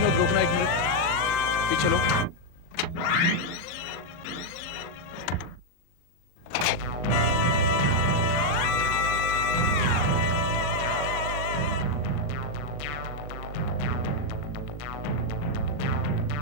विनोद रोकना, 1 मिनट पीछे लो।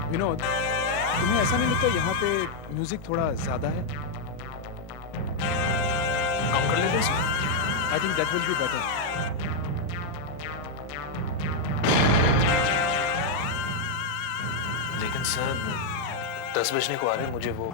विनोद, तुम्हें ऐसा नहीं लगता यहाँ पे म्यूजिक थोड़ा ज्यादा है? कम कर लेते हैं। I think that will be better. लेकिन सर 10 बजने को आ रहे हैं, मुझे वो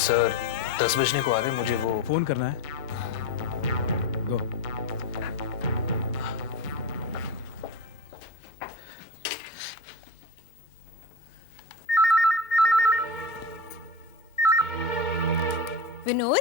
सर 10 बजने को आ रहे हैं, मुझे वो फोन करना है। गो। विनोद,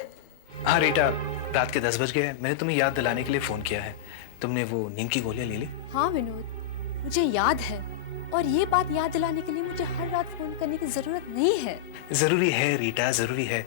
हाँ रीटा, रात के 10 बज गए। मैंने तुम्हें याद दिलाने के लिए फोन किया है। तुमने वो नींद की गोलियां ले ली? हाँ विनोद, मुझे याद है, और ये बात याद दिलाने के लिए मुझे हर रात फोन करने की जरूरत नहीं है। जरूरी है रीटा, जरूरी है।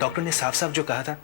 डॉक्टर ने साफ साफ जो कहा था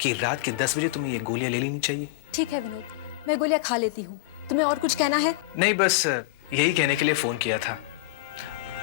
कि रात के 10 बजे तुम्हें ये गोलियां ले लेनी चाहिए। ठीक है विनोद, मैं गोलियां खा लेती हूँ। तुम्हें और कुछ कहना है? नहीं, बस यही कहने के लिए फोन किया था।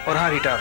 और हाँ रीटा,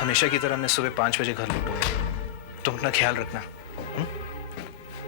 हमेशा की तरह मैं सुबह 5 बजे घर लौटूंगा। तुम अपना ख्याल रखना।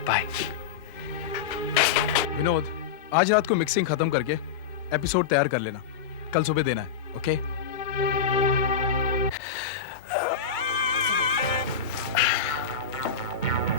बाय। विनोद, आज रात को मिक्सिंग खत्म करके एपिसोड तैयार कर लेना, कल सुबह देना है। ओके?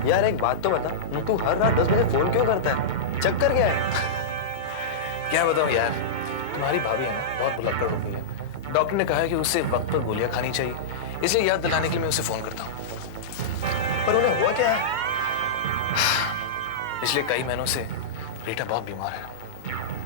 यार एक बात तो बता, तू हर रात 10 बजे फोन क्यों करता है? चक्कर क्या है? क्या बताऊं यार, तुम्हारी भाभी है ना, बहुत भुलक्कड़ हो गई है। डॉक्टर ने कहा है कि उसे वक्त पर गोलियां खानी चाहिए, इसलिए याद दिलाने के लिए मैं उसे फोन करता हूँ। पर उन्हें हुआ क्या है? पिछले कई महीनों से रीटा बहुत बीमार है।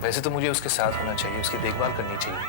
वैसे तो मुझे उसके साथ होना चाहिए, उसकी देखभाल करनी चाहिए,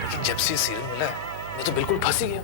लेकिन जब से सीरियल मिला है मैं तो बिल्कुल फंस ही गया।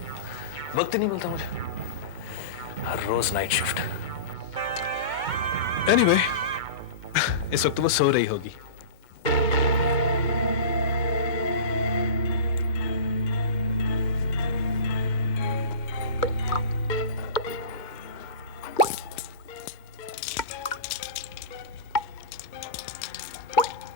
वक्त ही नहीं मिलता मुझे, हर रोज नाइट शिफ्ट। एनीवे, इस वक्त वो सो रही होगी।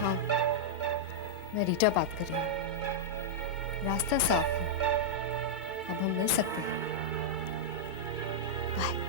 हाँ, मैं रीटा बात कर रही हूँ। रास्ता साफ है, अब हम मिल सकते हैं। बाय।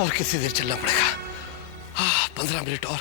और कितनी देर चलना पड़ेगा? 15 मिनट और।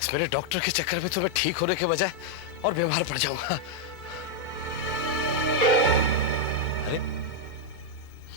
इस मेरे डॉक्टर के चक्कर में तो मैं ठीक होने के बजाय और बीमार पड़ जाऊंगा। अरे,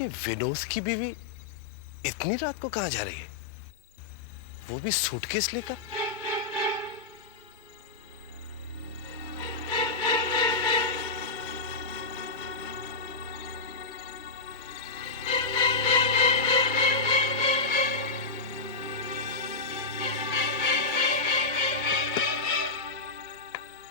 ये विनोद की बीवी इतनी रात को कहां जा रही है? वो भी सूटकेस लेकर?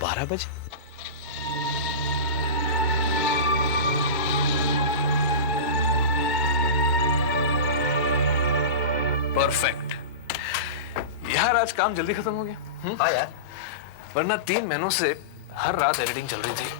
बारह बजे? परफेक्ट। यार आज काम जल्दी खत्म हो गया। हाँ यार। वरना 3 महीनों से हर रात एडिटिंग चल रही थी।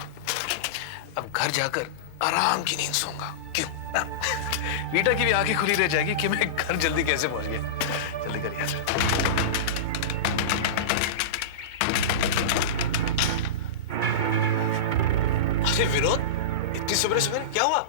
अब घर जाकर आराम की नींद सोऊंगा। क्यों? रीटा की भी आंखें खुली रह जाएगी कि मैं घर जल्दी कैसे पहुंच गया। जल्दी कर यार। अरे विनोद, इतनी सवेरे सवेरे क्या हुआ?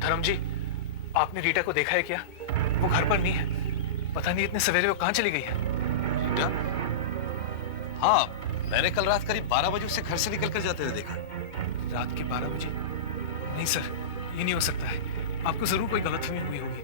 धर्म जी, आपने रीटा को देखा है क्या? वो घर पर नहीं है। पता नहीं इतने सवेरे वो कहाँ चली गई है। रीटा? हाँ, मैंने कल रात करीब 12 बजे उसे घर से निकल कर जाते हुए देखा। रात के 12 बजे? नहीं सर, ये नहीं हो सकता है। आपको जरूर कोई गलतफहमी हुई होगी,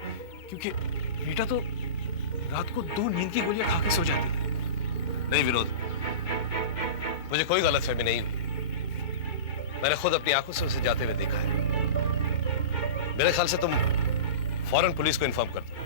क्योंकि रीटा तो रात को 2 नींद की गोलियां खा के सो जाती है। नहीं विनोद, मुझे कोई गलतफहमी नहीं हुई। मैंने खुद अपनी आंखों से उसे जाते हुए देखा है। मेरे ख्याल से तुम फौरन पुलिस को इन्फॉर्म कर दो।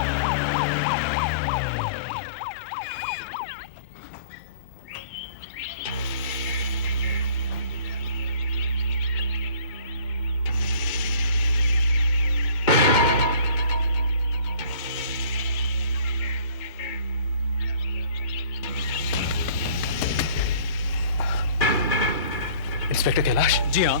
इंस्पेक्टर कैलाश। जी हाँ।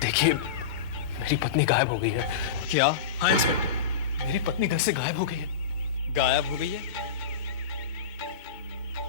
देखिए, मेरी पत्नी गायब हो गई है। क्या? हाँ इंस्पेक्टर, मेरी पत्नी घर से गायब हो गई है। गायब हो गई है?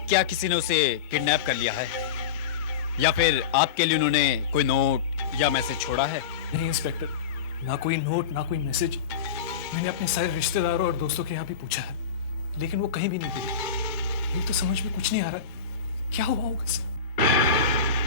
क्या किसी ने उसे किडनैप कर लिया है, या फिर आपके लिए उन्होंने कोई नोट या मैसेज छोड़ा है? नहीं इंस्पेक्टर, ना कोई नोट ना कोई मैसेज। मैंने अपने सारे रिश्तेदारों और दोस्तों के यहाँ भी पूछा है, लेकिन वो कहीं भी नहीं मिली। ये तो समझ में कुछ नहीं आ रहा, क्या हुआ होगा सर?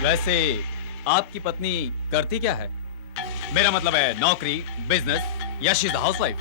वैसे आपकी पत्नी करती क्या है? मेरा मतलब है नौकरी, बिजनेस, या शी इज हाउसवाइफ?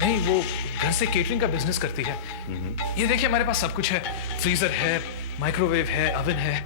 नहीं, वो घर से केटरिंग का बिजनेस करती है। ये देखिए, हमारे पास सब कुछ है। फ्रीजर है, माइक्रोवेव है, अवन है।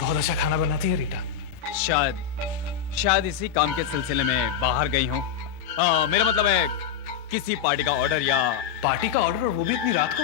बहुत अच्छा खाना बनाती है रीटा। शायद इसी काम के सिलसिले में बाहर गई हूँ। मेरा मतलब है किसी पार्टी का ऑर्डर या... पार्टी का ऑर्डर, और वो भी इतनी रात को?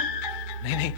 नहीं नहीं,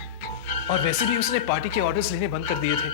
और वैसे भी उसने पार्टी के ऑर्डर्स लेने बंद कर दिए थे,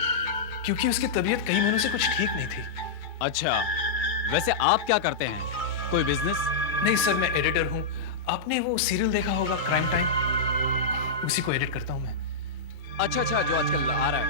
क्योंकि उसकी तबीयत कई महीनों से कुछ ठीक नहीं थी। अच्छा, वैसे आप क्या करते हैं? कोई बिजनेस? नहीं सर, मैं एडिटर हूँ। आपने वो सीरियल देखा होगा, क्राइम टाइम, उसी को एडिट करता हूँ मैं। अच्छा, जो आजकल आ रहा है।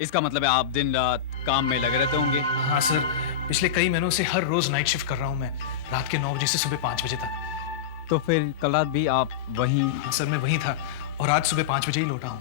इसका मतलब है आप दिन रात काम में लगे रहते होंगे? हाँ सर, पिछले कई महीनों से हर रोज नाइट शिफ्ट कर रहा हूँ मैं, रात के 9 बजे से सुबह 5 बजे तक। तो फिर कल रात भी आप वहीं? हाँ सर, मैं वहीं था, और आज सुबह 5 बजे ही लौटा हूँ।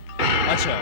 अच्छा,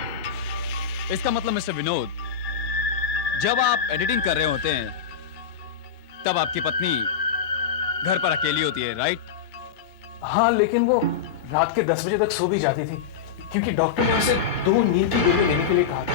इसका मतलब मिस्टर विनोद, जब आप एडिटिंग कर रहे होते हैं तब आपकी पत्नी घर पर अकेली होती है, राइट? हाँ, लेकिन वो रात के 10 बजे तक सो भी जाती थी, क्योंकि डॉक्टर ने उसे 2 नींद की गोलियां लेने के लिए कहा था।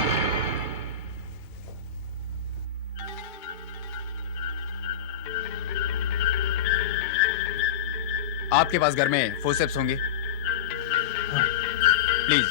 आपके पास घर में फोर्सेप्स होंगे? प्लीज।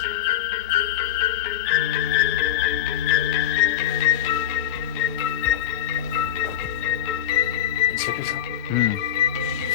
इंस्पेक्टर साहब,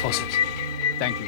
फॉर्सेप्स। Thank you.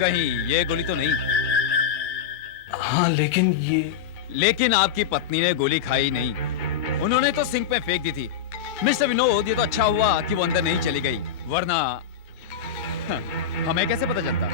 कहीं ये गोली तो नहीं? हाँ, लेकिन आपकी पत्नी ने गोली खाई नहीं, उन्होंने तो सिंक में फेंक दी थी। मिस्टर विनोद, ये तो अच्छा हुआ कि वो अंदर नहीं चली गई, वरना हमें कैसे पता चलता?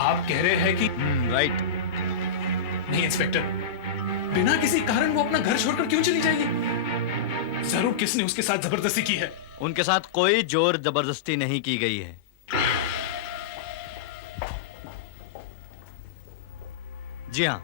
आप कह रहे हैं कि... राइट। नहीं इंस्पेक्टर, बिना किसी कारण वो अपना घर छोड़कर क्यों चली जाएगी? जरूर किसने उसके साथ जबरदस्ती की है। उनके साथ कोई जोर जबरदस्ती नहीं की गई है। जी हाँ,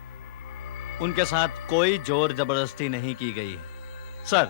उनके साथ कोई जोर जबरदस्ती नहीं की गई है। सर,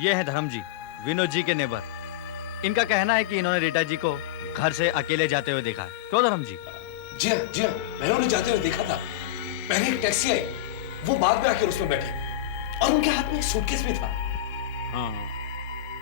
ये है धर्म जी, विनोद जी के नेबर। इनका कहना है कि इन्होंने रीटा जी को घर से अकेले जाते हुए देखा है। क्यों धर्म जी? जी हाँ, मैंने उन्हें जाते हुए देखा था। पहले एक टैक्सी आई, वो बाद में आकर उसमें बैठे, और उनके हाथ में एक सूटकेस भी था।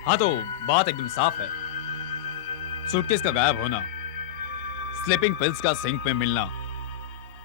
हाँ, तो बात एकदम साफ है। सूटकेस का गायब होना, स्लीपिंग पिल्स का सिंक में मिलना,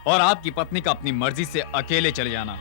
और आपकी पत्नी का अपनी मर्जी से अकेले चले जाना।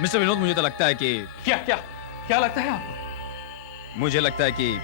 मिस्टर विनोद, मुझे तो लगता है कि... क्या लगता है आपको? मुझे लगता है कि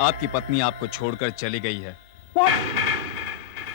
आपकी पत्नी आपको छोड़कर चली गई है।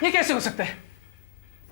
ये कैसे हो सकता है?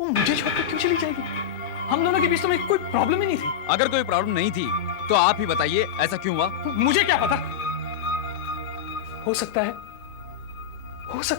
वो मुझे छोड़कर क्यों चली जाएगी? हम दोनों के बीच तो में कोई प्रॉब्लम ही नहीं थी। अगर कोई प्रॉब्लम नहीं थी तो आप ही बताइए, ऐसा क्यों हुआ? मुझे क्या पता? हो सकता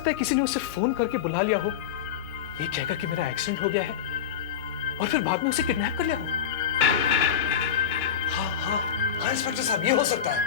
है किसी ने उसे फोन करके बुला लिया हो, ये कहकर कि मेरा एक्सीडेंट हो गया है, और फिर बाद में उसे किडनैप कर लिया हो। हाँ इंस्पेक्टर साहब, ये हो सकता है।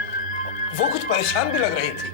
वो कुछ परेशान भी लग रही थी।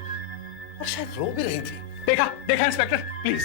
और शायद रो भी रही थी। देखा देखा इंस्पेक्टर, प्लीज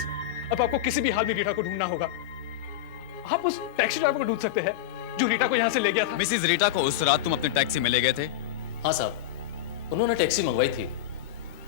अब आपको किसी भी हाल में रीटा को ढूंढना होगा। आप उस टैक्सी ड्राइवर को ढूंढ सकते हैं जो रीटा को यहाँ से ले गया था। मिसिस रीटा को उस रात तुम अपने टैक्सी में ले गए थे? हाँ साहब, उन्होंने टैक्सी मंगवाई थी।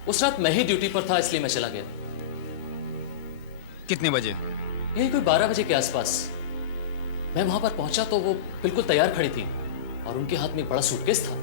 उस रात मैं ही ड्यूटी पर था, इसलिए मैं चला गया। कितने बजे? यही कोई 12 बजे के आसपास। मैं वहां पर पहुंचा तो वो बिल्कुल तैयार खड़ी थी और उनके हाथ में एक बड़ा सूटकेस था।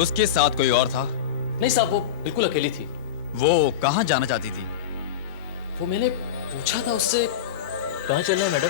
उसके साथ कोई और था? नहीं साहब, वो बिल्कुल अकेली थी। वो कहाँ जाना चाहती थी? वो मैंने पूछा था उससे, कहाँ चलना है मैडम?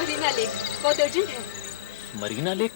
मरीना लेक, बहुत अर्जेंट है। मरीना लेक?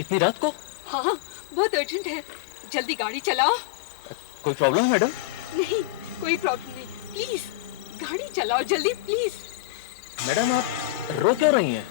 इतनी रात को? हाँ, बहुत अर्जेंट है, जल्दी गाड़ी चलाओ। कोई प्रॉब्लम है मैडम? नहीं, कोई प्रॉब्लम नहीं, प्लीज गाड़ी चलाओ जल्दी प्लीज। मैडम आप रो क्यों रही हैं?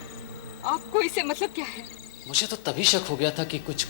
आपको इससे मतलब क्या है? मुझे तो तभी शक हो गया था कि कुछ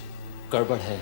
गड़बड़ है।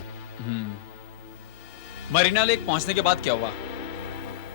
मरीना लेक पहुंचने के बाद क्या हुआ?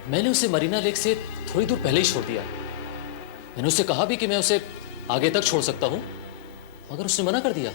मैंने उसे मरीना लेक से थोड़ी दूर पहले ही छोड़ दिया। मैंने उससे कहा भी कि मैं उसे आगे तक छोड़ सकता हूँ, मगर उसने मना कर दिया।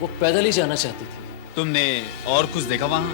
वो पैदल ही जाना चाहती थी। तुमने और कुछ देखा वहां?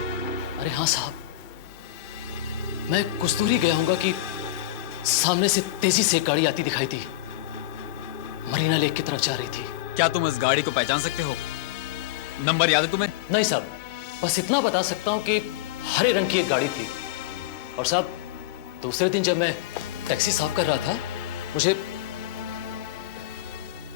अरे हाँ साहब, मैं कुछ दूर ही गया हूँगा कि सामने से तेजी से एक गाड़ी आती दिखाई दी। मरीना लेक की तरफ जा रही थी। क्या तुम इस गाड़ी को पहचान सकते हो? नंबर याद है तुम्हें? नहीं साहब, बस इतना बता सकता हूँ कि हरे रंग की एक गाड़ी थी। और साहब, दूसरे दिन जब मैं टैक्सी साफ कर रहा था, मुझे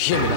ये मिला।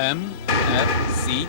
MFC?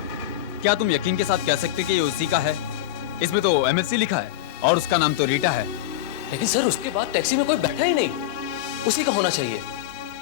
क्या तुम यकीन के साथ कह सकते कि ये उसी का है? इसमें तो MFC लिखा है और उसका नाम तो रीटा है। लेकिन सर, उसके बाद टैक्सी में कोई बैठा ही नहीं। उसी का होना चाहिए।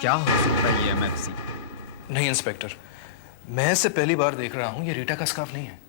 क्या हो सकता है ये MFC? नहीं इंस्पेक्टर, मैं इसे पहली बार देख रहा हूँ। ये रीटा का स्कार्फ नहीं है।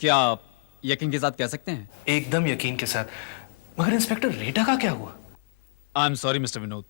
क्या आप यकीन के साथ कह सकते हैं? एकदम यकीन के साथ। मगर इंस्पेक्टर, रीटा का क्या हुआ? आई एम सॉरी मिस्टर विनोद,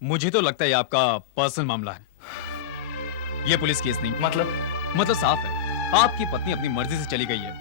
मुझे तो लगता है ये आपका पर्सनल मामला है। ये पुलिस केस नहीं। मतलब साफ है, आपकी पत्नी अपनी मर्जी से चली गई है।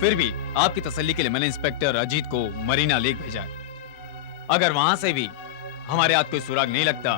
फिर भी आपकी तसल्ली के लिए मैंने इंस्पेक्टर अजीत को मरीना लेक भेजा है। अगर वहां से भी हमारे हाथ कोई सुराग नहीं लगता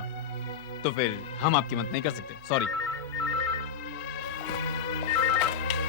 तो फिर हम आपकी मदद नहीं कर सकते। Sorry.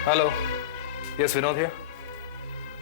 Hello, yes Vinod here.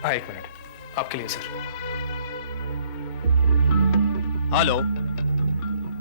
हाँ, एक मिनट, आपके लिए सर। हेलो,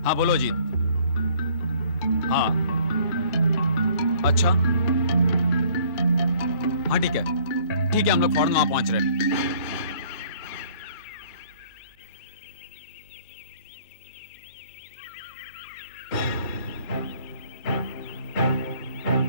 हाँ बोलो अजीत। हाँ अच्छा, हाँ ठीक है, हम लोग फौरन वहां पहुंच रहे हैं।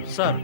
सर,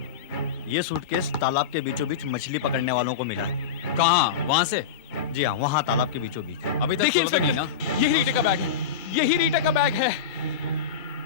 ये सूटकेस तालाब के बीचों बीच मछली पकड़ने वालों को मिला है। कहाँ? वहां से? जी हाँ, वहाँ तालाब के बीचों बीच। अभी तक देखिए खोला तो नहीं ना? इंस्पेक्टर, यही रीटा का बैग है, यही रीटा का बैग है।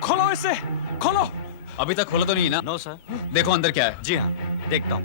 खोलो इसे, खोलो। अभी तक खोला तो नहीं ना? No sir. देखो अंदर क्या है। जी हाँ, देखता हूँ।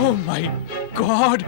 ओह माय गॉड,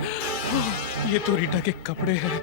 ये तो रीटा के कपड़े हैं,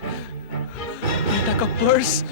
रीटा का पर्स।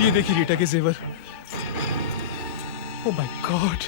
ये देखिए रीटा के जेवर। ओह माय गॉड,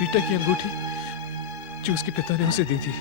रीटा की अंगूठी जो उसके पिता ने उसे दी थी।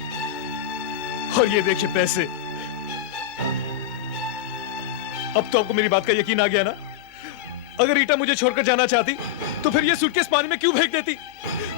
और ये देखिए पैसे। अब तो आपको मेरी बात का यकीन आ गया ना? अगर रीटा मुझे छोड़कर जाना चाहती तो फिर ये सूटकेस पानी में क्यों फेंक देती?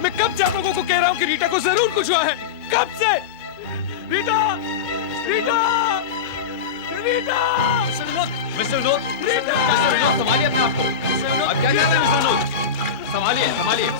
मैं कब से आप लोगों को कह रहा हूं कि रीटा को जरूर कुछ हुआ है। कब से? रीटा, रीटा, रीटा! मिस्टर विनोद, संभालिए अपने आप को। आप क्या कर रहे हैं मिस्टर विनोद? संभालिए,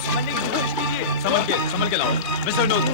समझने की कोशिश कीजिए। संभल के लाओ मिस्टर विनोद,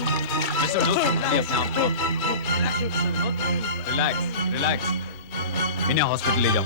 संभालिए अपने आप को। रिलैक्स। इन्हें हॉस्पिटल ले जाओ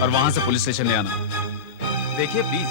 और वहां से पुलिस स्टेशन ले आना। देखिए प्लीज,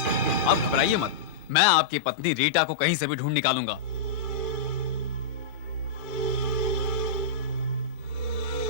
आप घबराइए मत। मैं आपकी पत्नी रीटा को कहीं से भी ढूंढ निकालूंगा।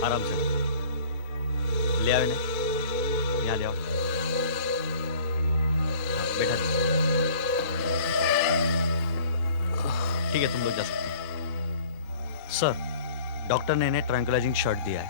आराम से ले आओ इन्हें, यहाँ ले आओ। हाँ, बैठा दो। ठीक है, तुम लोग जा सकते हो। सर, डॉक्टर ने इन्हें ट्रैंकुलाइजिंग शॉट दिया है।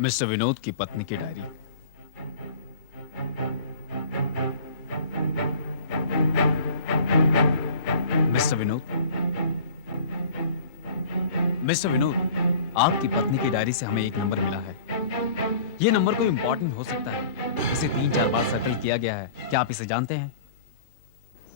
मिस्टर विनोद की पत्नी की diary. Mister Vinod, mister Vinod, आपकी पत्नी की डायरी से हमें एक नंबर मिला है। यह नंबर कोई इंपॉर्टेंट हो सकता है। इसे 3-4 बार सर्कल किया गया है। क्या आप इसे जानते हैं?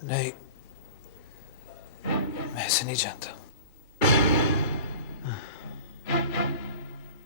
नहीं, मैं इसे नहीं जानता।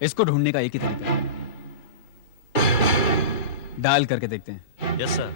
इसको ढूंढने का एक ही तरीका है, डायल करके देखते हैं। Yes sir.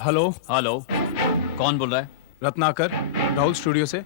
हेलो, हेलो, कौन बोल रहा है? रत्नाकर, राहुल स्टूडियो से।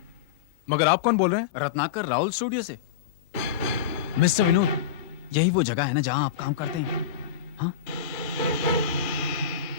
मगर आप कौन बोल रहे हैं? रत्नाकर, राहुल स्टूडियो से। मिस्टर विनोद, यही वो जगह है ना जहां आप काम करते हैं? हाँ?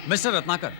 मिस्टर रत्नाकर,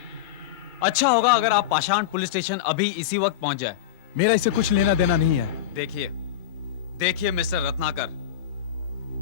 अच्छा होगा अगर आप पाषाण पुलिस स्टेशन अभी इसी वक्त पहुंच जाए। मेरा इससे कुछ लेना देना नहीं है। देखिए, देखिए मिस्टर रत्नाकर,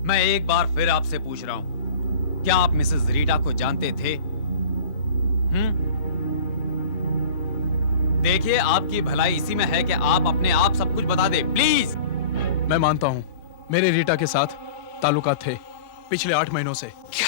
मैं एक बार फिर आपसे पूछ रहा हूं, क्या आप मिसेस रीटा को जानते थे? देखिए, आपकी भलाई इसी में है कि आप अपने आप सब कुछ बता दे, प्लीज। मैं मानता हूं, मेरे रीटा के साथ ताल्लुकात थे पिछले 8 महीनों से। क्या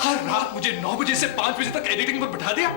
हर रात मुझे 9 बजे से 5 बजे तक एडिटिंग पर बैठा दिया?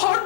और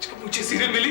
जब मुझे सीरियल मिली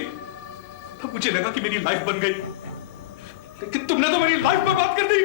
तब मुझे लगा कि मेरी लाइफ बन गई, लेकिन तुमने तो मेरी लाइफ बर्बाद कर दी,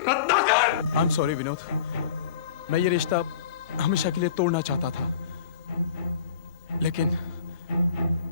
Ratnakar. I am sorry Vinod, मैं ये रिश्ता हमेशा के लिए तोड़ना चाहता था, लेकिन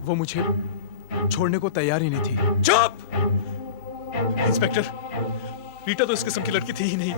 वो मुझे छोड़ने को तैयार ही नहीं थी। चुप! इंस्पेक्टर, रीटा तो इस किस्म की लड़की थी ही नहीं।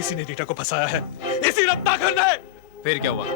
इसी ने रीटा को फंसाया है, इसी रत्नाकर ने। फिर क्या हुआ?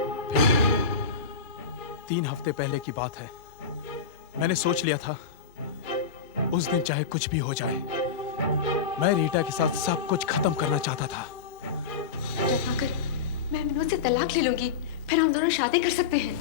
3 हफ्ते पहले की बात है। मैंने सोच लिया था उस दिन चाहे कुछ भी हो जाए, मैं रीटा के साथ सब कुछ खत्म करना चाहता था। रत्नाकर, मैं विनोद से तलाक ले लूंगी, फिर हम दोनों शादी कर सकते हैं।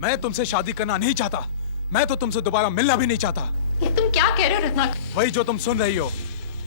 मैं तुमसे शादी करना नहीं चाहता, मैं तो तुमसे दोबारा मिलना भी नहीं चाहता। ये तुम क्या कह रहे हो रत्नाकर? वही जो तुम सुन रही हो।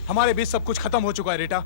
हमारे बीच सब कुछ खत्म हो चुका है रीटा।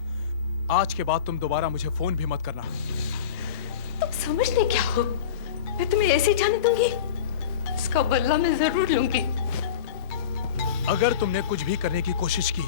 आज के बाद तुम दोबारा मुझे फोन भी मत करना। तुम समझते क्या हो? मैं तुम्हें ऐसे ही जाने दूंगी? इसका बदला मैं जरूर लूंगी। अगर तुमने कुछ भी करने की कोशिश की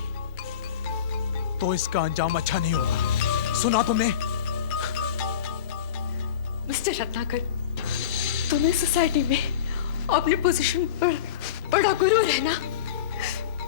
तो इसका अंजाम अच्छा नहीं होगा। सुना तुमने? मिस्टर रत्नाकर, तुम्हें सोसाइटी में अपनी पोजीशन पर बड़ा गुरु रहना।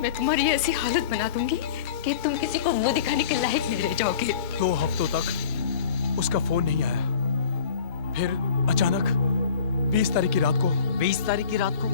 मैं तुम्हारी ऐसी हालत बना दूंगी कि तुम किसी को मुंह दिखाने के लायक नहीं रह जाओगे। 2 हफ्तों तक उसका फोन नहीं आया। फिर अचानक 20 तारीख की रात को। 20 तारीख की रात को?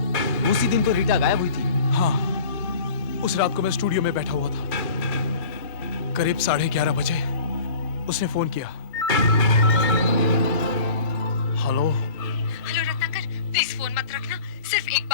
उसी दिन तो रीटा गायब हुई थी। हाँ, उस रात को मैं स्टूडियो में बैठा हुआ था। करीब 11:30 बजे उसने फोन किया। Hello hello Ratnakar, please phone मत रखना। सिर्फ एक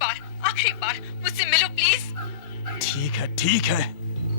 बार, आखिरी बार मुझसे मिलो प्लीज। ठीक है।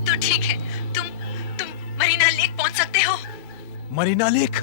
तो ठीक है, तुम मरीना लेक पहुंच सकते हो? मरीना लेक?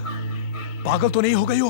पागल तो नहीं हो गई हो?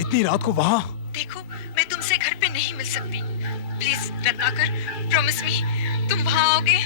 इतनी रात को वहां? देखो, मैं तुमसे घर पे नहीं मिल सकती। प्लीज रत्नाकर, प्रॉमिस मी, तुम वहां आओगे?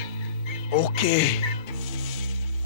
ओके।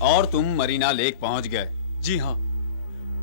और तुम मरीना लेक पहुंच गए? जी हाँ,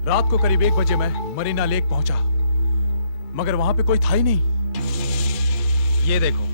रात को करीब 1 बजे मैं मरीना लेक पहुंचा, मगर वहां पे कोई था ही नहीं। ये देखो,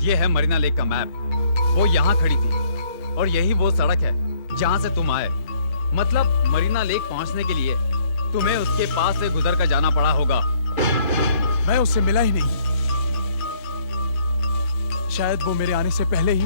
ये है मरीना लेक का मैप। वो यहाँ खड़ी थी और यही वो सड़क है जहाँ से तुम आए। मतलब मरीना लेक पहुँचने के लिए तुम्हें उसके पास से गुजर कर जाना पड़ा होगा। मैं उससे मिला ही नहीं। शायद वो मेरे आने से पहले ही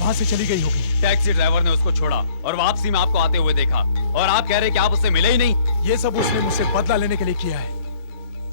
वहां से चली गई होगी। टैक्सी ड्राइवर ने उसको छोड़ा और वापसी में आपको आते हुए देखा, और आप कह रहे कि आप उससे मिले ही नहीं। ये सब उसने मुझसे बदला लेने के लिए किया है।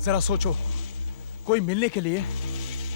जरा सोचो, कोई मिलने के लिए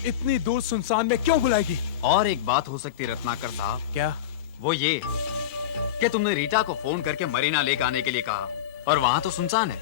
इतनी दूर सुनसान में क्यों बुलाएगी? और एक बात हो सकती है रत्नाकर साहब। क्या? वो ये कि तुमने रीटा को फोन करके मरीना लेक आने के लिए कहा, और वहां तो सुनसान है।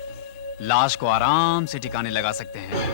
लाश को आराम से ठिकाने लगा सकते हैं।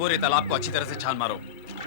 पूरे तालाब को अच्छी तरह से छान मारो।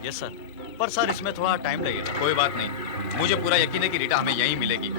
यस सर, पर सर इसमें थोड़ा टाइम लगेगा। कोई बात नहीं, मुझे पूरा यकीन है कि रीटा हमें यहीं मिलेगी।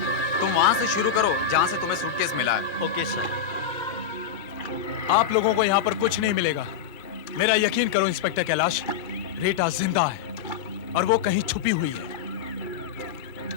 तुम वहां से शुरू करो जहां से तुम्हें सूटकेस मिला है। Okay sir. आप लोगों को यहाँ पर कुछ नहीं मिलेगा। मेरा यकीन करो इंस्पेक्टर कैलाश, रीटा जिंदा है और वो कहीं छुपी हुई है।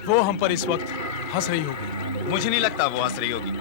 वो हम पर इस वक्त हंस रही होगी। मुझे नहीं लगता वो हंस रही होगी।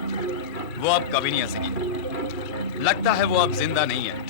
वो अब कभी नहीं हंसेगी। लगता है वो अब जिंदा नहीं है।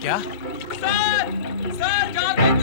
क्या? सर जहाँ पे